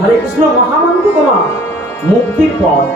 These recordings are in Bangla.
হরে কৃষ্ণ মহামন্ত্র তোমার মুক্তির পথ।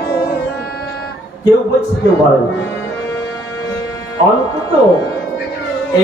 কেউ বলছে কেউ বলে না। অন্তত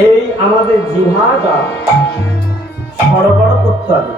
এই আমাদের জিহ্বাটা সড়বড় করতে হবে।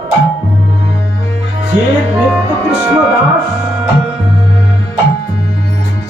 যে নৃত্য কৃষ্ণ দাস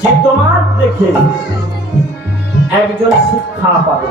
যে তোমার দেখে একজন শিক্ষা পাবে,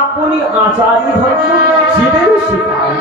আপনি আচার্য ধর্ম জীবের শিখায়।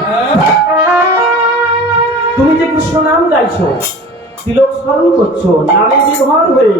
তুমি যে কৃষ্ণ নাম গাইছো, তিলক স্মরণ করছো, নামে বিভোর হয়ে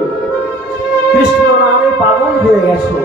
কৃষ্ণ নামে পাগল হয়ে গেছো,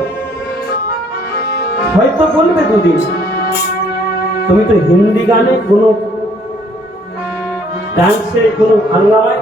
হয়তো বলবে দুদিন তুমি তো হিন্দি গানে কোনো ডান্সে কোনো হাঙ্গামায়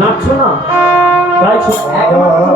নাচছো না, গাইছো একমাত্র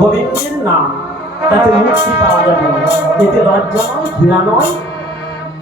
গোবিন্দের নাম, তাতে মুক্তি পাওয়া যাবে। এতে লজ্জা নয়, ঘৃণা নয়,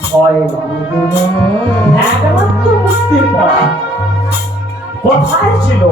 ভয় নয়, একমাত্র মুক্তির পথ। কোথায় ছিল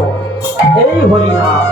এই হরিনাম,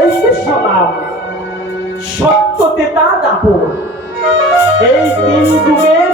এই কৃষ্ণ নাম? সত্যতে তা দাপন এই তিন যুগের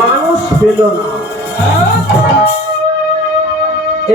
মানুষ পেল না।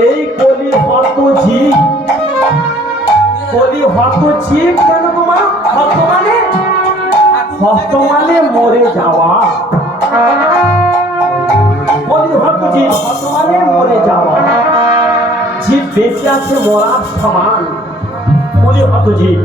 এই কলি হত জীব, কলি হত জীব কেন তোমার? হত মানে মরে যাওয়া। কলি হত জীব, হত মানে মরে যাওয়া। জীব বেঁচে আছে মরার সমান। কলি হত জীব,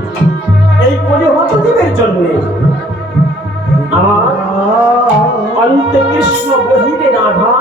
এই কলি হত জীবের জন্য আমার অন্তে কৃষ্ণ বহিরে রাধা,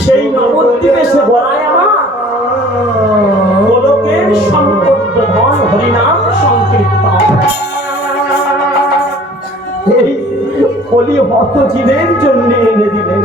সেই নবদ্বীপে সে বলায় আমার গোলকের সম্পদ ধন হরিনাম সংকীর্তন। এই কলি হত জীবের জন্য এনে দিলেন।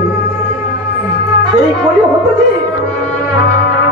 এই কলি হত জীব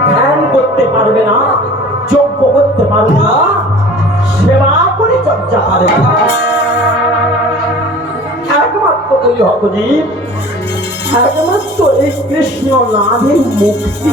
ধ্যান করতে পারবে না, যজ্ঞ করতে পারবে না, সেবা পরিচর্যা পারবে না। একমাত্র কলি হত জীব, একমাত্র এই কৃষ্ণ নামে মুক্তি।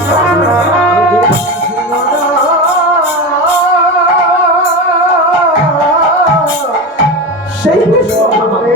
সেই কৃষ্ণ নামে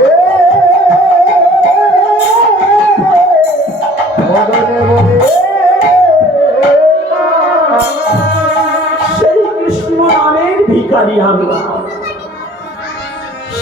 সেই কৃষ্ণ নামের ভিখারি আমরা,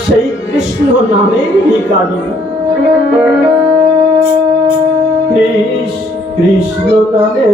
সেই কৃষ্ণ নামের ভিখারি। কৃষ্ণ নামে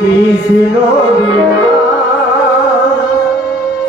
কৃষ্ণ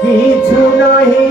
কিছু নাহি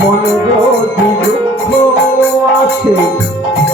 মনে যদি দুঃখ আসে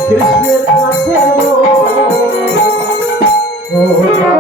কৃষ্ণের কাছে কথা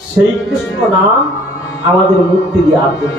সেই কৃষ্ণ নাম আমাদের মুক্তি দেওয়ার জন্য,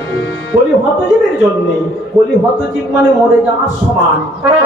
কলি হতজীবের জন্যে। কলি হতজীব মানে মরে যাওয়ার সমান।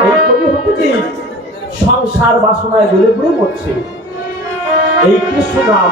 এই কলি হতজীব সংসার বাসনায় গলে পড়ে মরছে। এই কৃষ্ণ নাম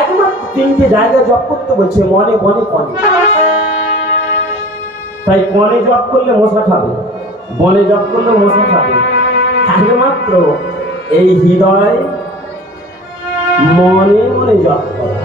একমাত্র তিনটে জায়গায় জপ করতে বলছে, মনে মনে কনে। তাই কনে জপ করলে মশা খাবে, বনে জপ করলে মশা খাবে। একমাত্র এই হৃদয় মনে মনে জপ করা,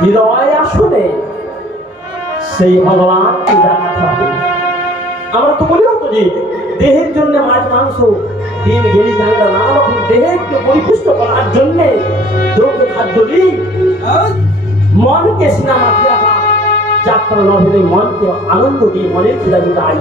হৃদয় আসলে সেই ভগবানকে দেখাতে হবে। আমরা তো বলি হতো যে দেহের জন্য মাছ মাংস ডিম গেড়ি চাঙ্গা নানা রকম দেহকে পরিপুষ্ট করার জন্যে দ্রব্য খাদ্য দিই, মনকে সিনেমাতে রাখা যাত্রা নভেলে মনকে আনন্দ দিয়ে মনের খিদা মিটাই,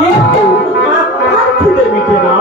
কিন্তু আত্মার খিদে মিটে না।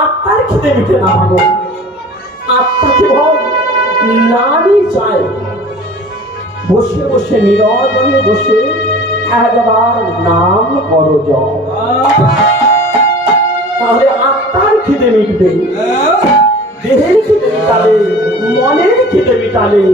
আত্মার খিদে মিটে না, আত্মাকে ভোগ নারী চায়। বসে বসে নিরজনে বসে একবার নাম করো জপ, তাহলে আত্মার খিদে মিটবে। দেহের খিদে মিটালে, মনের খিদে মিটালে,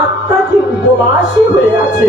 আত্মা যে উপবাসী হয়ে আছে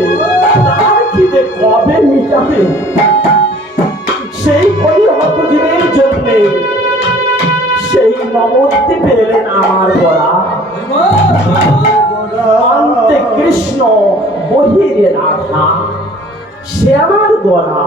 তার খিদে কবে মিটাবে? সেই কলি হতজীবের জন্যে সেই নবদ্বীপে এলেন আমার গড়া। অন্তে কৃষ্ণ বহিরে রাধা, সে আমার গড়া।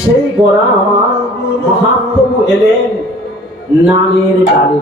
সেই গড়া আমার মহাপ্রভু এলেন নামের ডালে।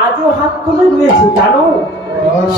আজও হাত তুলে রয়েছে, কেন?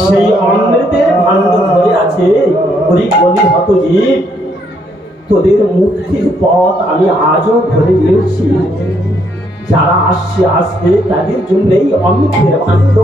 সেই অমৃতের ভাণ্ড ধরে আছে। কলি হতজীব, তোদের মুক্তির পথ আমি আজও ধরে নিয়েছি। যারা আসবে তাদের জন্যই অমৃতের ভাণ্ড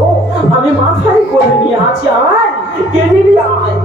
আমি মাথায় করে নিয়ে আছি। আয় কেড়ে নিয়ে আয়,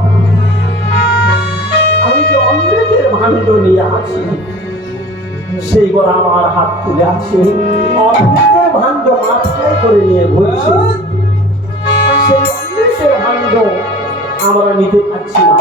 আমি যে অমৃতের ভাণ্ড নিয়ে আছি। সেই গোড়া আমার হাত তুলে আছে, অমৃতের ভাণ্ড মাথায় করে নিয়ে ঘুরছে। সেই অমৃতের ভাণ্ড আমরা নিতে পারছি না।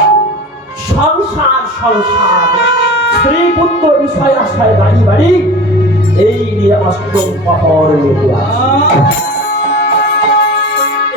সংসার সংসার, স্ত্রী পুত্র বিষয় আশায় বাড়ি বাড়ি, এই নিয়ে অষ্টম প্রহর লেগে আছে।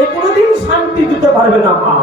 এ কোনোদিন শান্তি দিতে পারবে না মা।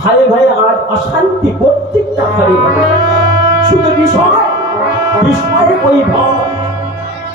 ভাই ভাই আজ অশান্তি প্রত্যেকটা ঘরে ঘরে, শুধু বিষয় বিষয়ে বৈভব,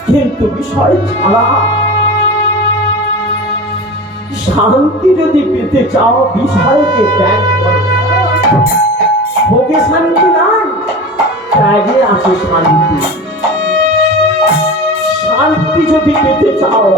কিন্তু বিষয় ছাড়া শান্তি যদি পেতে চাও বিষয়কে ত্যাগ করো। ভোগে শান্তি নাই, ত্যাগে আছে শান্তি। শান্তি যদি পেতে চাও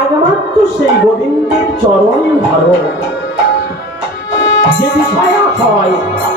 একমাত্র সেই গোবিন্দের চরণ ধরো। যে বিষয় হয়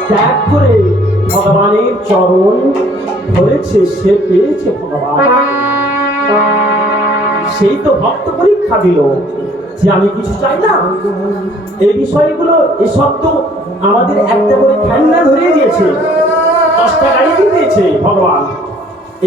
ত্যাগ করে ভগবানের চরণ ধরেছে, সে পেয়েছে ভগবান। সেই তো ভক্ত পরীক্ষা দিল যে আমি কিছু চাই না। এই বিষয়গুলো এসব তো আমাদের একটা করে ঠান্ডা ধরিয়ে দিয়েছে। 10টা গাড়ি দিয়েছে ভগবান,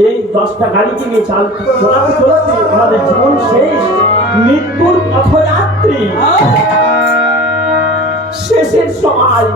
এই 10টা গাড়ি কিনে চলাতে চলাতে আমাদের জীবন শেষ, মৃত্যুর পথযাত্রী। শেষের সময়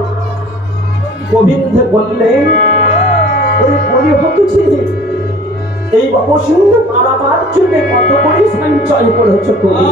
গোবিন্দ বললেন, ওরে কলি হতজীব, এই অবসিন্ধু পারাবার জন্য কত করে সঞ্চয় করেছ তুমি?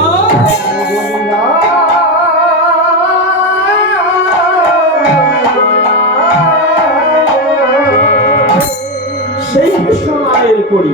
সেই কৃষ্ণের করি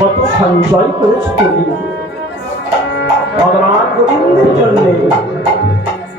কত সঞ্চয় করেছ তুমি? ভগবান গোবিন্দের জন্য,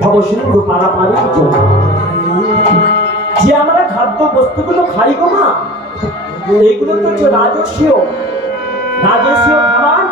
ভবসিন্ধু পারাপারের জন্য। যে আমরা খাদ্য বস্তুগুলো খাই গো মা, এইগুলো তো হচ্ছে রাজস্বীয় খাবার,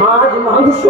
মাছ মাংস,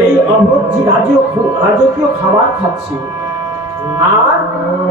এই অভোজ্য রাজকীয় খাবার খাচ্ছি। আর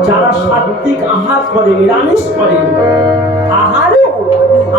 যারা সাত্বিক আহার করে, নিরামিষ করে,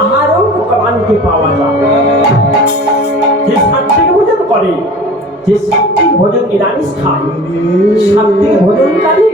আহারেও ভগবানকে পাওয়া যায়। যে সাত্বিক ভোজন করে, যে সাত্বিক ভোজন নিরামিষ খায়, সাত্বিক ভোজনকারী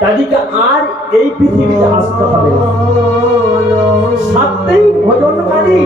তাদেরকে আর এই পৃথিবীতে আসতে হবে না। সাত্বিক ভোজনকারী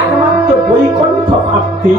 একমাত্র বৈকুণ্ঠ প্রাপ্তি।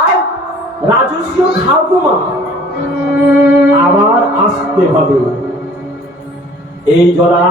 আর রাজস্ব খাও তোমা, আসতে হবে। এই জরা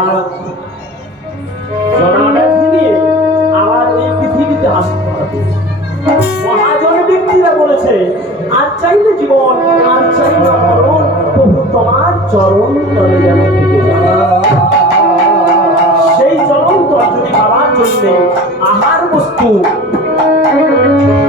ব্যাধি নিয়ে আবার এই পৃথিবীতে আসতে হবে। মহাজন ব্যক্তিরা বলেছে, আর চাইলে জীবন, আর চাইলে মরণ, প্রভু তোমার চরণ তলে যেন থেকে যায়। সেই চরণ তল যদি পাওয়ার জন্য আহার বস্তু,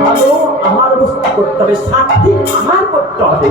ভালো আহার বস্তু করতে হবে, সাত্বিক আহার করতে হবে,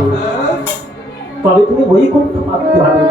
তবে তুমি বৈকুণ্ঠ পাতে হবে।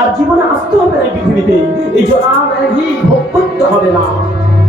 আর জীবনে আসতে হবে না পৃথিবীতে, এই জরা ব্যাধি ভোগ করতে হবে না,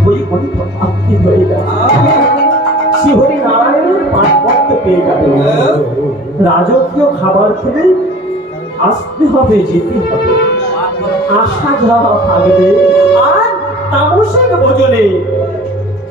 বৈকুণ্ঠ প্রাপ্তি হয়ে যাবে। শ্রীহরি নারায়ণের পাঠপত্র পেয়ে যাবে। রাজকীয় খাবার খেলে আসতে হবে, যেতে হবে, আসা যাওয়া থাকবে। আর তামসিক ভোজনে,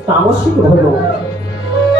তামসিক ভোজন,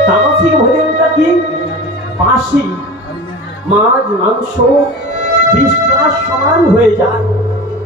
তামসিক ভোজনটা কি? বাসি মাছ মাংস বিষটার সমান হয়ে যায়।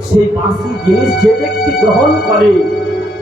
সেই বাসি জিনিস যে ব্যক্তি গ্রহণ করে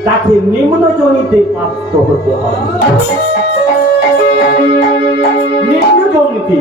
তাকে নিম্নজনিতে প্রাপ্ত হতে হবে। নিম্নজনিতে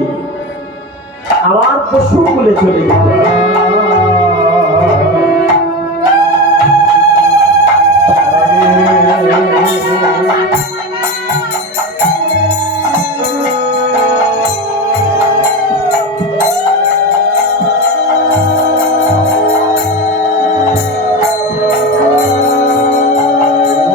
আবার পশু বলে চলে যাবে।